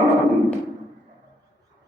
پر رکھ دی،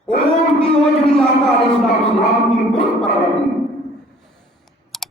اونٹ کی اوجڑی آقا علیہ السلام کی پشت پر رکھ دی۔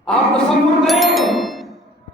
آپ تصور کریں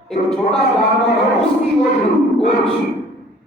ایک چھوٹا جانور ہے، اس کی اوجڑی اونٹ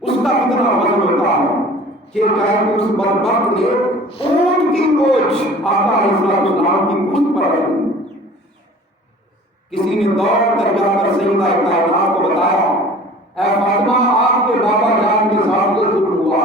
اس کا کتنا وزن ہوتا ہے کہ چاہے اس بدبخت نے اونٹ کی اوجھ آقا علیہ السلام کی پشت پر رکھ دی۔ کسی نے دوڑ کر جا کر سیدہ کائنات کو بتایا، اے فاطمہ آپ کے بابا جان کے ساتھ یہ ظلم ہوا،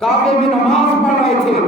کعبے میں نماز پڑھ رہے تھے،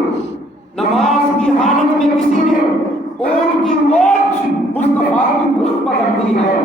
نماز کی حالت میں کسی نے اونٹ کی اوجھ مصطفیٰ کی پشت پر رکھ دی ہے۔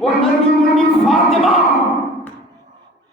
وہ ننھی منی فاطمہ،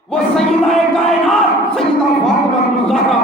وہ سیدہ کائنات سیدہ فاطمہ الزہرا،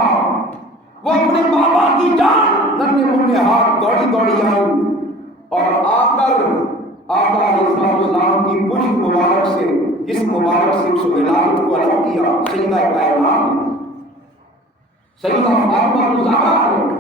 وہ اپنے بابا کی جان ننھے منھے ہاتھ دوڑی دوڑی آئی اور آ کر آقا علیہ السلام کی پشت مبارک سے، جس مبارک سے اس ولادت کو الگ کیا سیدہ کائنات نے، سیدہ فاطمہ الزہرا نے۔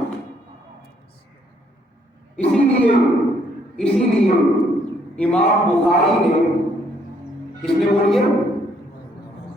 اسی لیے امام بخاری نے، کس نے بولیے؟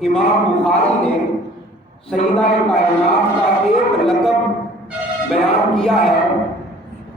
امام بخاری نے سیدہ کائنات کا ایک لقب بیان کیا ہے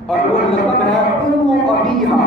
اور وہ لقب ہے ام ابیہا۔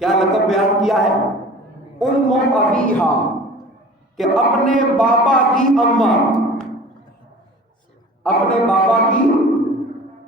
کیا لقب بیان کیا ہے؟ ام ابیہا، کہ اپنے بابا کی اماں، اپنے بابا کی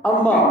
اماں،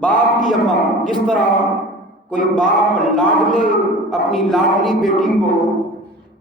باپ کی اماں۔ جس طرح کوئی باپ لاڈلے اپنی لاڈلی بیٹی کو،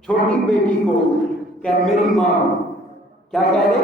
چھوٹی بیٹی کو کہ میری ماں، کیا کہہ دے؟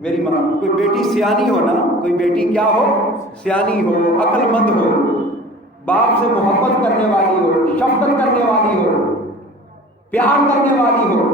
میری ماں۔ کوئی بیٹی سیانی ہو نا، کوئی بیٹی کیا ہو؟ سیانی ہو، عقل مند ہو، باپ سے محبت کرنے والی ہو، شفقت کرنے والی ہو، پیار کرنے والی ہو،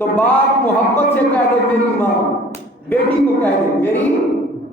تو باپ محبت سے کہہ دے میری ماں، بیٹی کو کہہ دے میری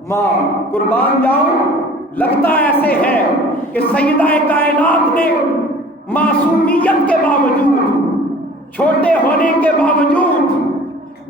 ماں۔ قربان جاؤں، لگتا ایسے ہے کہ سیدہ کائنات نے معصومیت کے باوجود، چھوٹے ہونے کے باوجود،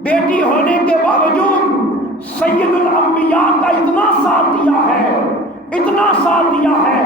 بیٹی ہونے کے باوجود سید الانبیاء کا اتنا ساتھ دیا ہے، اتنا ساتھ دیا ہے،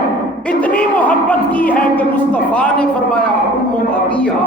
اتنی محبت کی ہے کہ مصطفیٰ نے فرمایا ام ابیہا،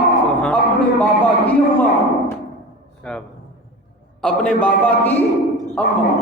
اپنے بابا کی اماں، اپنے بابا کی اماں۔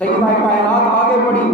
سیدہ کائنات آگے بڑھی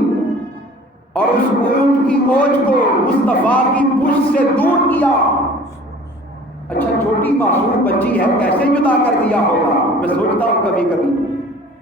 اور اس اونٹ کی اوجھ کو مصطفیٰ کی پشت سے دور کیا۔ اچھا چھوٹی معصوم بچی ہے، کیسے جدا کر دیا ہوگا؟ میں سوچتا ہوں کبھی کبھی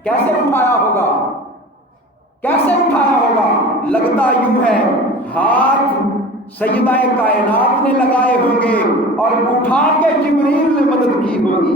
کیسے اٹھایا ہوگا، کیسے اٹھایا ہوگا؟ لگتا یوں ہے ہاتھ سیدہ کائنات نے لگائے ہوں گے اور اٹھا کے جبریل نے مدد کی ہوگی،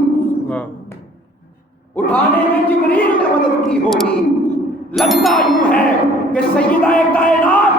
اٹھانے میں جبریل نے مدد کی ہوگی۔ لگتا یوں ہے کہ سیدہ کائنات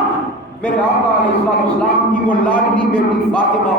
میرے آقا علیہ السلام کی وہ لاڈلی بیٹی فاطمہ،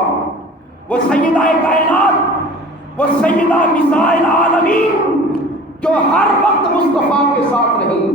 وہ سیدہ کائنات، وہ سیدہ نساء العالمین جو ہر وقت مصطفیٰ کے ساتھ رہی،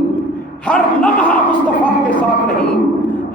ہر لمحہ مصطفیٰ کے ساتھ رہی،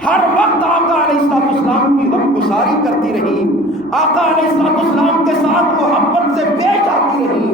ہر وقت آقا علیہ السلام کی غمگساری کرتی رہی، آقا علیہ السلام کے ساتھ محبت سے پیش آتی رہی،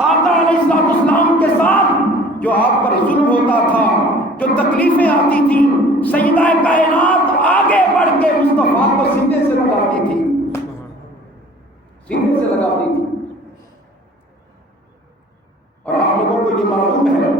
آقا علیہ السلام کے ساتھ جو آپ پر ظلم ہوتا تھا، جو تکلیفیں آتی تھیں، سیدہ کائنات آگے بڑھ کے مصطفیٰ کو سینے سے لگاتی تھی، سینے سے لگاتی تھی۔ اور آپ لوگوں کو یہ معلوم ہے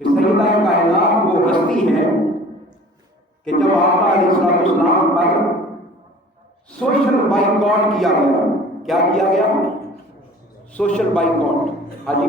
کہ سیدہ کائنات وہ ہستی ہے کہ جب آقا علیہ السلام پر سوشل بائیکاٹ کیا گیا، کیا کیا گیا؟ سوشل بائیکاٹ، حاجی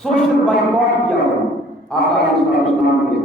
سوشل بائیکاٹ کیا گیا آقا علیہ السلام کے۔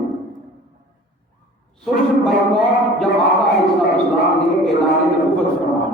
سوشل بائیکاٹ جب آقا علیہ السلام نے اعلان نبوت فرمایا،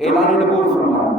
اعلان نبوت فرمایا،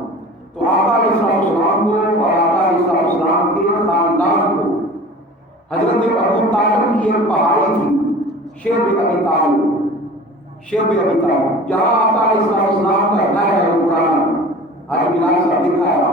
تو آقا علیہ السلام کو اور آقا علیہ السلام کے خاندان کو حضرت ابو طالب کی ایک پہاڑی تھی، شیب ابی طالب، شیب ابی طالب، جہاں آقا علیہ السلام کا گھر ہے وہ پرانا، آج ملال صاحب دکھایا،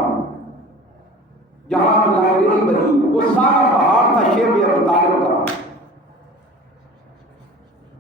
جہاں لائبریری بنی، وہ سارا پہاڑ تھا شیب ابی طالب کا۔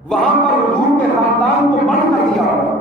وہاں پر حضور کے خاندان کو بند کر دیا گیا۔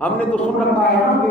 ہم نے تو سن رکھا ہے نا کہ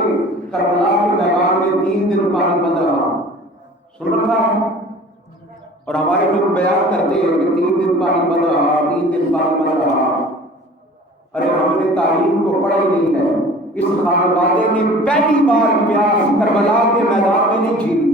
کربلا کے میدان میں 3 دن پانی بند رہا، سن رکھا ہے، اور ہمارے لوگ بیان کرتے ہیں کہ 3 دن پانی بند رہا، 3 دن پانی بند رہا۔ ارے ہم نے تعلیم کو پڑھا ہی نہیں ہے، اس خانوادے نے پہلی بار پیاس کربلا کے میدان میں نہیں جھیلی۔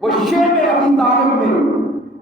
وہ شیب ابی طالب میں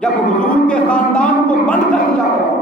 جب حضور کے خاندان کو بند کر دیا گیا،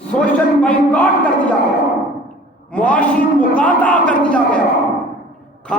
سوشل بائیکاٹ کر دیا گیا، معاشی مقاطع کر دیا گیا، نہ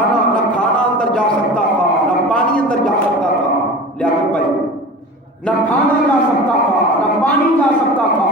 کھانا اندر جا سکتا تھا، نہ پانی اندر جا سکتا تھا، لیاقت بھائی، نہ کھانا جا سکتا تھا، نہ پانی جا سکتا تھا،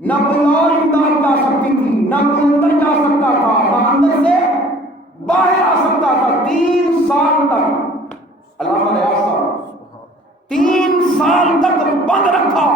نہ کوئی اور امداد جا سکتی تھی، نہ کوئی اندر جا سکتا تھا، نہ اندر سے باہر آ سکتا تھا۔ 3 سال تک علامہ ریاض صاحب 3 سال تک بند رکھا،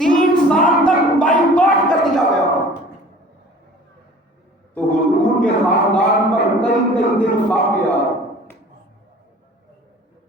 3 سال تک بائیکاٹ کر دیا گیا۔ تو حضور کے خاندان پر کئی دن فاقے آئے،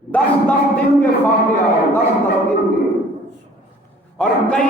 10 دن کے فاقے آئے، 10 دن کے، اور کئی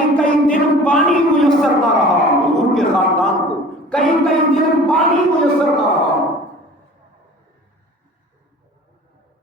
دن پانی میسر نہ رہا حضور کے خاندان کو، کئی دن پانی میسر نہ رہا۔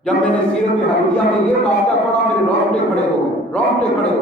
جب میں نے سیرت حربیہ میں یہ واقعہ پڑھا، میرے رونگٹے کھڑے ہو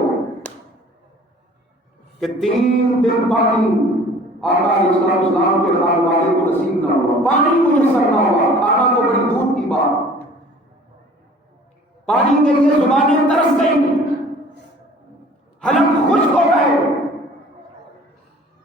گئے کہ 3 دن پانی آقا علیہ السلام کے خانوادے کو نصیب نہ ہوا، پانی میسر نہ ہوا۔ کھانا تو بڑی دور کی بات، پانی کے لیے زبانیں ترس گئی، حلق خشک ہو گئے،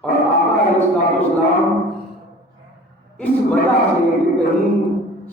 اور آقا علیہ السلام اس وجہ سے کہ کہیں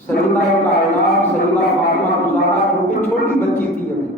سیدہ کائنات سیدہ فاطمہ زہرا کیونکہ چھوٹی بچی تھی، ابھی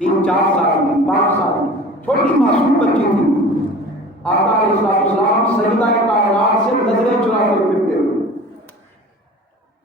3-4 سال کی، 5 سال کی چھوٹی معصوم بچی تھی، آقا علیہ السلام سیدہ کائنات سے نظریں چرا کے پھرتے ہوئے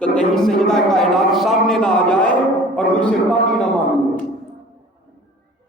کہ کہیں سیدہ کائنات سامنے نہ آ جائے اور مجھ سے پانی نہ مانگے۔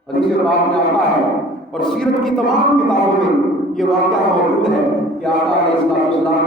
حدیث پاک میں آتا ہے اور سیرت کی تمام کتابوں میں یہ واقعہ موجود ہے کہ آقا علیہ السلام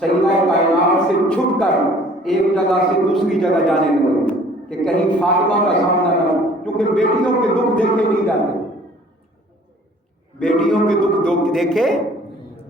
سیدہ کائنات سے چھپ کر ایک جگہ سے دوسری جگہ جانے لگے کہ کہیں فاطمہ کا سامنا نہ ہو، کیونکہ بیٹیوں کے دکھ دیکھے نہیں جاتے، بیٹیوں کے دکھ دیکھے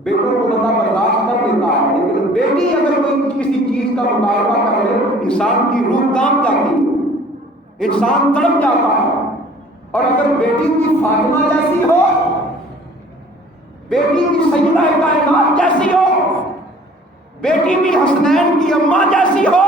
بیٹوں کو بندہ برداشت کر لیتا ہے، لیکن بیٹی اگر کوئی کسی چیز کا مطالبہ کر لے انسان کی روح کانپ جاتی ہے، انسان تڑپ جاتا ہے۔ اور اگر بیٹی کی فاطمہ جیسی ہو، بیٹی کی سیدہ کائنات جیسی ہو، بیٹی بھی حسنین کی اماں جیسی ہو،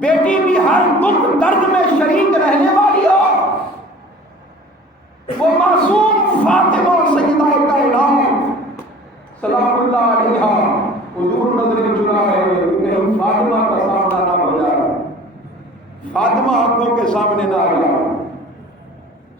بیٹی بھی ہر دکھ درد میں شریک رہنے والی ہو، وہ معصوم فاطمہ سیدہ کائنات سلام اللہ علیہا حضور نظریں چرا رہے کہیں فاطمہ کا سامنا نہ ہو جائے، فاطمہ آنکھوں کے سامنے نہ آ جائے۔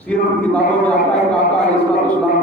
سیرت کتابوں میں آتا ہے کہ آقا علیہ السلام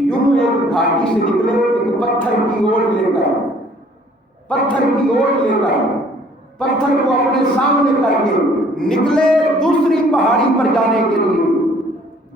یوں ایک گھاٹی سے نکلے، ایک پتھر کی اوٹ لے کر پتھر کو اپنے سامنے کر کے نکلے دوسری پہاڑی پر جانے کے لیے،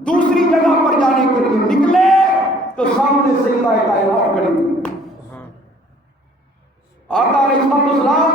دوسری جگہ پر جانے کے لیے نکلے تو سامنے سیدہ کائنات کھڑی تھی۔ آقا علیہ السلام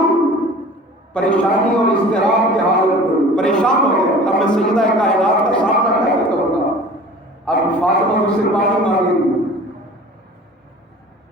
پریشانی اور اضطراب کے حالت میں پریشان ہو گئے، اب میں سیدہ کائنات کا سامنا کیسے کروں گا، اب فاطمہ مجھ سے پانی مانگے گی۔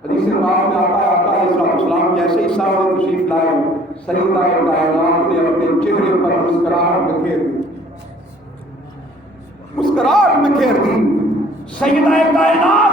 حدیث پاک میں آتا ہے آقا علیہ السلام جیسے ہی سامنے تشریف لائے، سیدہ کائنات نے اپنے چہرے پر مسکراہٹ بکھیر دی، سیدہ کائنات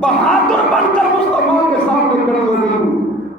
بہادر بن کر مصطفیٰ کے سامنے کھڑی ہو گئی،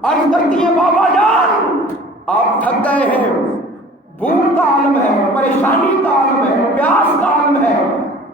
عرض کرتی ہیں بابا جان آپ تھک گئے ہیں، بھوک کا عالم ہے، پریشانی کا عالم ہے، پیاس کا عالم ہے،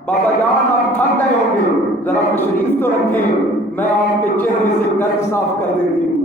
بابا جان آپ تھک گئے ہوں گے، ذرا تشریف تو رکھیں، میں آپ کے چہرے سے گرد صاف کر دیتی ہوں،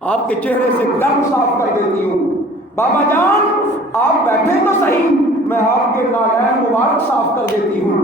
آپ کے چہرے سے گرد صاف کر دیتی ہوں، بابا جان آپ بیٹھے تو صحیح، میں آپ کے نالین مبارک صاف کر دیتی ہوں،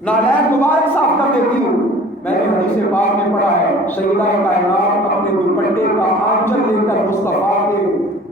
نالین مبارک صاف کر دیتی ہوں۔ میں نے حدیث پاک میں پڑھا ہے سیدہ کائنات اپنے دوپٹے کا آنچل لے کر مصطفیٰ کے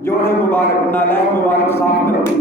جوڑے مبارک نالین مبارک صاف کرتی۔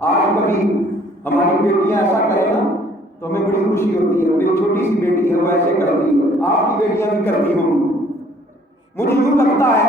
آج کبھی ہماری بیٹیاں ایسا کریں نا تو ہمیں بڑی خوشی ہوتی ہے، میری چھوٹی سی بیٹی ہے وہ ایسے کرتی ہے، آپ کی بیٹیاں بھی کرتی ہوں گی۔ مجھے یوں لگتا ہے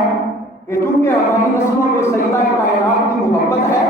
کہ چونکہ ہماری نسلوں میں سیدہ کائنات کی محبت ہے،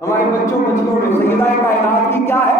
ہمارے بچوں بچیوں میں سیدہ کائنات کی کیا ہے؟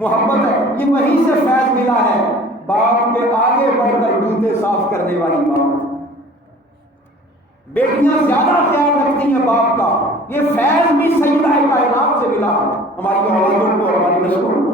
محبت ہے، یہ وہیں سے فیض ملا ہے، باپ کے آگے بڑھ کر جوتے صاف کرنے والی بات۔ بیٹیاں زیادہ خیال رکھتی ہیں باپ کا، یہ فیض بھی سیدہ کائنات سے ملا ہے۔ ہماری اولادوں کو اور ہماری نسلوں کو۔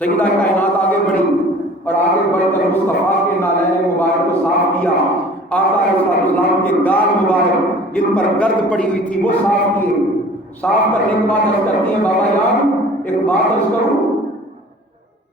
سیدہ کائنات آگے بڑھی اور آگے بڑھ کر مصطفیٰ کے نالین مبارک کو صاف کیا۔ آقا علیہ السلام کے گال مبارک جن پر گرد پڑی ہوئی تھی وہ صاف کیے۔ صاف کرنے کے بعد عرض کرتی ہیں بابا جان ایک بات عرض کروں،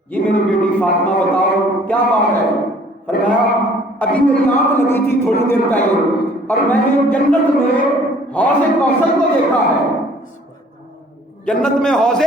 یہ میری بیٹی فاطمہ بتاؤ کیا بات ہے؟ فرمایا ابھی میری آنکھ لگی تھی تھوڑی دیر پہلے اور میں نے جنت میں حوض کوثر کو دیکھا ہے، جنت میں حوض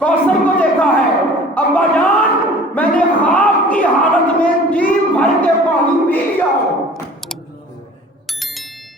کوثر کو دیکھا ہے۔ ابا جان میں نے خواب کی حالت میں جی بھر کے پانی پی لیا،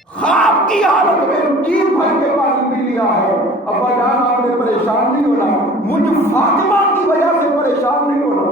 خواب کی حالت میں جی بھر کے پانی پی لیا ہے۔ ابا جان آپ نے پریشان نہیں ہونا، مجھ فاطمہ کی وجہ سے پریشان نہیں ہونا۔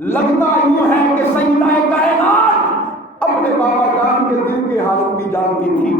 لگتا یوں ہے کہ سیدہ کائنات اپنے بابا جان کے دل کی حالت بھی جانتی تھی۔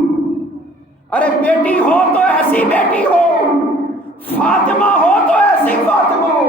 ارے بیٹی ہو تو ایسی بیٹی ہو، فاطمہ ہو تو ایسی فاطمہ ہو۔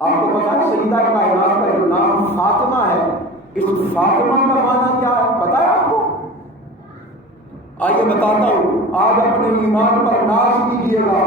آپ کو پتا ہے سیدہ کائنات کا جو نام فاطمہ ہے، اس فاطمہ کا معنی کیا ہے پتا ہے آپ کو؟ آئیے بتاتا ہوں، آج اپنے ایمان پر ناز کیجیے گا۔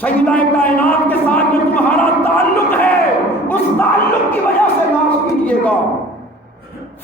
سیدہ کائنات کے ساتھ جو تمہارا تعلق ہے اس تعلق کی وجہ سے ناز کیجیے گا،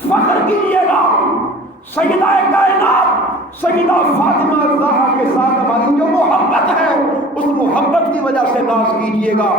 فخر کیجیے گا۔ سیدہ کائنات سیدہ فاطمہ الزہرا کے ساتھ ہماری جو محبت ہے اس محبت کی وجہ سے ناز کیجیے گا،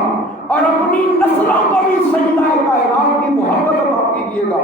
اور اپنی نسلوں کو بھی سیدہ کائنات کی محبت عطا کیجیے گا۔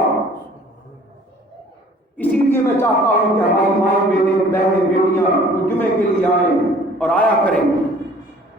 اسی لیے میں چاہتا ہوں کہ ہماری مائیں بہنیں بیٹیاں جمعے کے لیے آئیں اور آیا کریں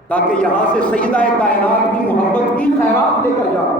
تاکہ یہاں سے سیدہ کائنات کی محبت کی خیرات لے کر جائیں،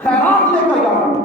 خیرات لے کر جائیں۔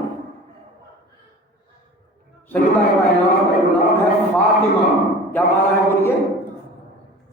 سیدہ کائنات کا جو نام ہے فاطمہ، کیا معنی ہے بولیے؟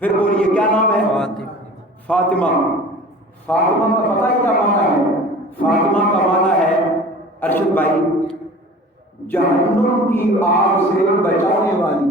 پھر بولیے کیا نام ہے؟ فاطمہ۔ فاطمہ کا پتہ ہے کیا معنی ہے؟ فاطمہ کا معنی ہے ارشد بھائی جہنم کی آگ سے بچانے والی،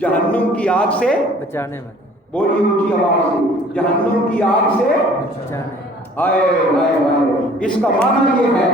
جہنم کی آگ سے بچانے والی، بولیے اونچی آواز سے، جہنم کی آگ سے ہائے ہائے ہائے۔ اس کا معنی یہ ہے،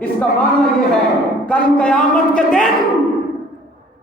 اس کا معنی یہ ہے کل قیامت کے دن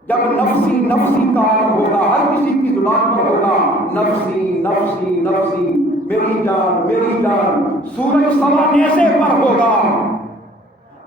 جب نفسی نفسی کا عالم ہوگا، ہر کسی کی زبان پر ہوگا نفسی نفسی نفسی، میری جان میری جان، سورج سوا نیزے پر ہوگا،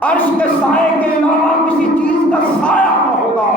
عرش کے سائے کے علاوہ کسی چیز کا سایہ نہ ہوگا،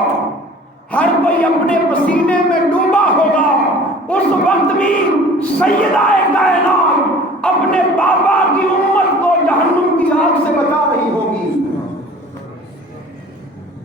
ہر کوئی اپنے پسینے میں ڈوبا ہوگا۔ اس وقت بھی سیدہ کائنات اپنے بابا کی امت کو جہنم کی آگ سے بچا رہی ہوگی،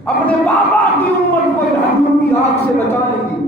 اپنے بابا کی امت کو جہنم کی آگ سے بچائے گی۔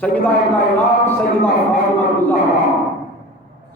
سیدہ کائنات سیدہ فاطمہ الزہرا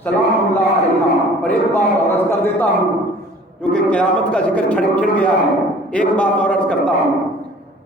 سلام اللہ علیہا۔ اور ایک بات اور عرض کر دیتا ہوں کیونکہ قیامت کا ذکر چھڑ گیا ہے، ایک بات اور عرض کرتا ہوں۔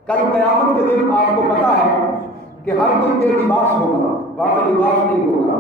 کل قیامت کے دن آپ کو پتا ہے کہ ہر کوئی بے لباس ہوگا، وہاں پر لباس نہیں ہوگا،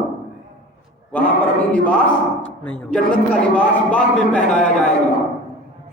وہاں پر ابھی لباس نہیں ہوگا، جنت کا لباس بعد میں پہنایا جائے گا،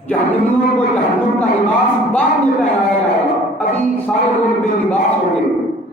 جہنمیوں کو جہنم کا لباس بعد میں پہنایا جائے گا، ابھی سارے لوگ بے لباس ہوں گے،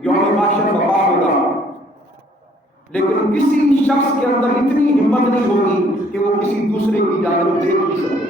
یوم معاشر وفا ہوگا۔ لیکن کسی شخص کے اندر اتنی ہمت نہیں ہوگی کہ وہ کسی دوسرے کی جانب دیکھ نہیں سکے۔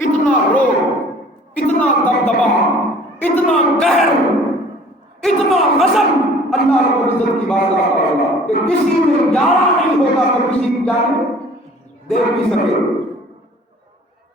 اتنا روب، اتنا دبدبا، اتنا قہر، اتنا غضب اللہ رب العزت کی بارگاہ کا ہوگا کہ کسی میں یارہ نہیں ہوگا کہ کسی کی جانب دیکھ بھی سکے۔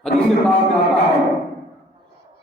حدیث پاک میں آتا ہے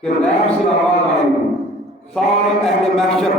کہ غیب سے آواز آئے گی، سارے اہل محشر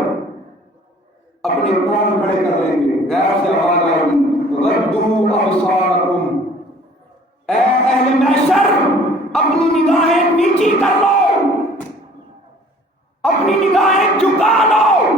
اپنے کان کھڑے کر لیں گے، غیب سے آواز آئے گی غضوا ابصارکم، اے اہل محشر اپنی نگاہیں نیچی کر لو، اپنی نگاہیں جھکا لو۔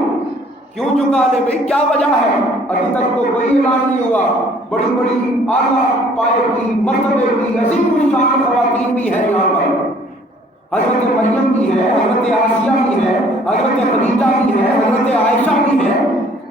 کیوں جھکا لے بھائی؟ کیا وجہ ہے؟ ابھی تک تو کوئی اعلان نہیں ہوا، بڑی بڑی اعلیٰ پائے کی مرتبے کی عظیم الشان خواتین بھی ہیں یہاں پر، حضرت مریم بھی ہے، حضرت آسیہ بھی ہے، حضرت خدیجہ بھی ہے، حضرت عائشہ بھی ہے،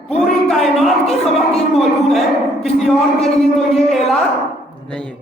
پوری کائنات کی خواتین موجود ہیں۔ کسی اور کے لیے تو یہ اعلان نہیں ہے،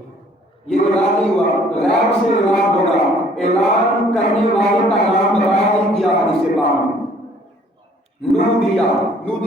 یہ اعلان نہیں ہوا، غیب سے اعلان ہوگا۔ اعلان کرنے والے کا نام بتایا نہیں کیا حدیث پاک میں، نودیہ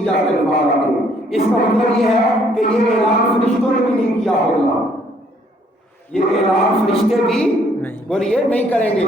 کے الفاظ آتے ہیں۔ اس کا مطلب یہ ہے کہ یہ اعلان فرشتوں نے بھی نہیں کیا ہوگا، یہ اعلان فرشتے بھی بولیے نہیں کریں گے۔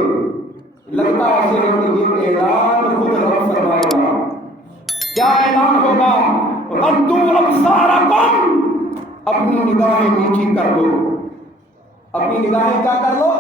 لگتا ایسے ہے کہ یہ اعلان خود رب فرمائے گا. کیا اعلان ہوگا؟ ردوا ابصارکم، اپنی نگاہیں نیچی کر لو. اپنی نگاہیں کیا کر لو؟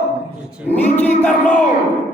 نیچی کر لو.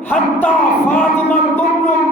حتی فاطمہ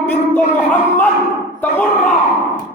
بنت محمد تمرہ،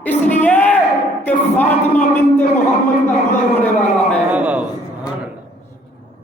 اس لیے کہ فاطمہ بنت محمد کا گزر ہونے والا ہے.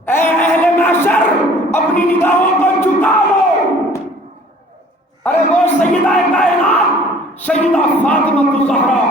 اے اہل معشر، اپنی نگاہوں کو جھکا لو. ارے وہ سیدہ کائنات سیدہ فاطمہ الزہرا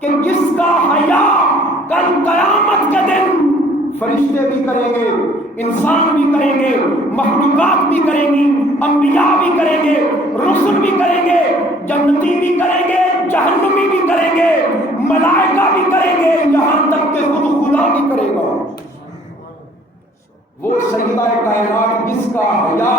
کہ جس کا حیا کل قیامت کے دن فرشتے بھی کریں گے، انسان بھی کریں گے، مخلوقات بھی کریں گی، انبیاء بھی کریں گے، رسل بھی کریں گے، جنتی بھی کریں گے، جہنمی بھی کریں گے، ملائکہ بھی کریں گے، یہاں تک کہ خود خدا بھی کرے گا. وہ سیدہ کائنات جس کا حیا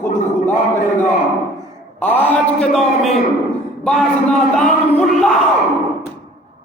خود خدا کرے گا. آج کے دور میں بعض نادان ملا،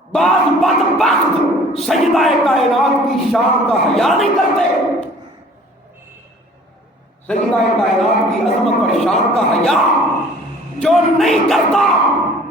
بعض بدبخت سیدہ کائنات کی شان کا حیا نہیں کرتے. سیدہ کائنات کی عظمت اور شان کا حیا جو نہیں کرتا،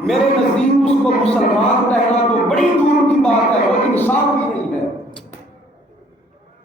میرے نزدیک اس کو مسلمان کہنا تو بڑی دور کی بات ہے. وہ انسان بھی نہیں ہے،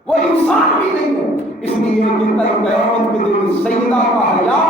وہ انسان بھی نہیں ہے. اس لیے کہ کل قیامت کے دن سیدہ کا حیا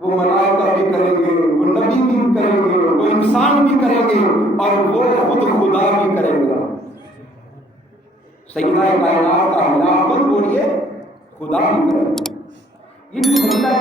وہ ملائکہ بھی کریں گے، وہ نبی بھی کریں گے، وہ انسان بھی کریں گے، اور وہ خود خدا بھی کرے گا. سیدہ کائنات کا حیا خود بولیے خدا بھی کرے گا. یہ سیدہ